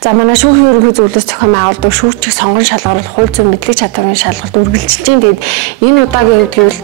За манай шүүхийн ерөнхий зөвлөлтөс зохион байгуулдаг шүүгчийг сонгон шалгаруулах хууль зүйн мэдлэг чадварын шалгалт үргэлжилж байна. Тэгээд энэ удаагийн үед гэвэл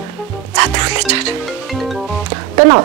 за төрүүлж байгаа. Бэнэ.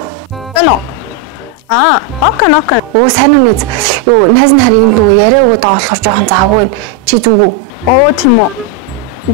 Окей. Оо сайн уу нэз. Юу найз нь харин нөгөө яриа өгöd байгаа болохоор жоохон завгүй байна. Чи зүг үү? Оо тийм үү.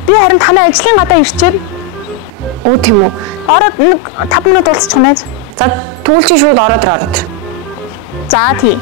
Би харин танай ажлын гадаа ирчээд. Оо тийм үү. Ороод нэг 5 минут уулзчих найз. За түүл чи шууд ороод. За тий.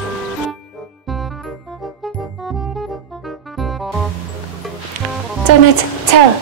За нэз цаа.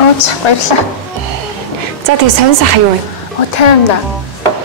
Ooч баярлаа. За тэгээ сонь сайхан юу вэ? Оо тайван да.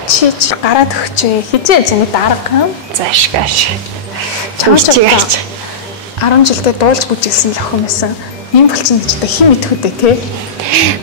Чи гараад өгчээ. Хизээж нэг дарга. За ашигаш. Чамч 10 жилдээ дуулж бүжиглсэн л охин байсан. Ийм болчихно гэж та хэн мэдэх үү те?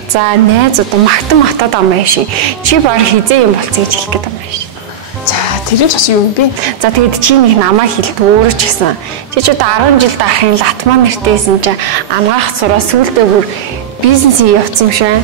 За найзууд магтан матаад байгаа юм шиг. Чи баг хизээ юм болцсон гэж хэлэх гээд байгаа юм шиг. За тэр нь бас юу юм бэ? За тэгээд чи нэг намайг хэлдэг өөрөө ч гэсэн. Чи ч одоо 10 жилд ахын латман нэртэйсэн чи амгаах сураа сүулдэ бүр бизнесийн явцсан юм шиг.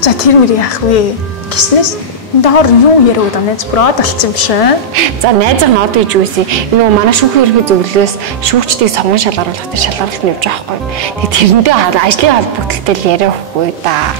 За тэр мөр яах вэ? Гиснээс доор юу яриад байгаа нэз брод болцсон юм шиг. За найзаа нод гэж юу вэ? Энэ манай шүүхийн ерхий зөвлөлөөс шүүгчдийг сонгон шалгаруулах гэж шалгаруулалт нь явж байгаа байхгүй. Тэгээд тэрэндээ ажлын холбогдлолтой л яриа өгөхгүй да.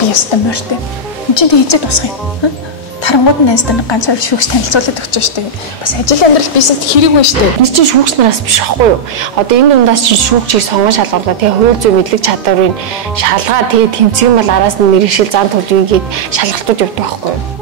Би ястаа мөртэй. Энд чинь хийжээд босгоё. Тарангууд найзтай нэг ганц хоёр шүүгч танилцуулаад өгч штэ. Бас ажил амьдрал бизнес хэрэг вэ штэ. Энд чинь шүүгч нараас биш байхгүй юу? Одоо энэ дундаас чинь шүүгчийг сонгон шалгуулна. Тэгээ хууль зүйн мэдлэг чадварыг шалгаа тэгээ тэмцэх юм бол араас нь мэрэгшил зан төлөвийг гээд шалгалтууд явдаг байхгүй юу?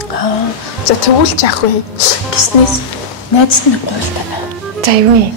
За тэгвэл ч яах вэ? Гиснээс найзт нэг гуйл тана. За юу юм?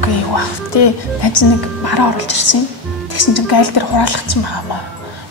Гээ юу ах тий. Найз нэг бараа оруулж ирсэн. Тэгсэн чинь гайл дээр хураалгацсан байгаамаа.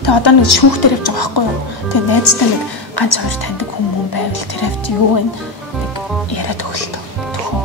Тэгээ одоо нэг шүүх дээр явж байгаа байхгүй юу? Тэгээ найзтай нэг ганц хоёр таньдаг хүмүүс байвал тэр авт юу вэ? Нэг яриад өгөлтөө. Төхөө.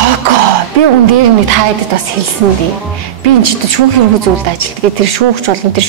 Хако би үн дээр нэг та хэдэд бас хэлсэн дээ. Би энэ чинь шүүхийн ерөнхий зөвлөлд ажилтдаг. Тэр шүүгч болон тэр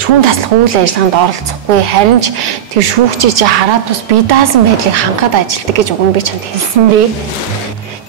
шүүн таслах үйл ажиллагаанд оролцохгүй. Харин ч тэр шүүгчийг чи хараад бас би даасан байдлыг хангахад ажилтдаг гэж уг нь би чамд хэлсэн дээ.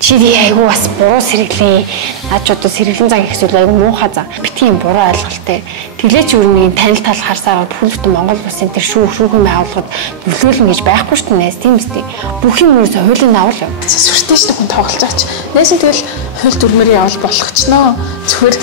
Чи айгүй бас буруу сэргэлээ. Наад ч одоо сэргэлэн зан гэхсүүл айгүй муухай зан. Битгий юм буруу ойлголттой. Тэглээч өрнөгийн танил тал харсаар бүх бүтэн Монгол улсын тэр шүүхийн байгууллагад нөлөөлнө гэж байхгүй шүү дээ найз. Тийм үстэй. Бүх юм ерөөсөө хуулийн давал юм. Сүртэй шүү дээ хүн тоглож байгаа ч. Найз нь тэгэл хууль дүрмээр явал болгочноо. Зүгээр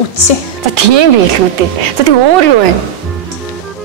үтсэ. За тийм би хэлгүй дээ. За тийм өөр юу вэ?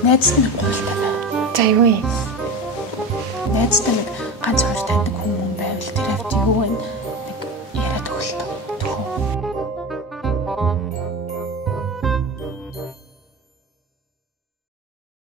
Найз нь гуйл тана. За юу юм? Найзтай нэг ганц хоёр таньдаг хүмүүс байвал тэр авт юу вэ? Нэг яриад өгөлтөө.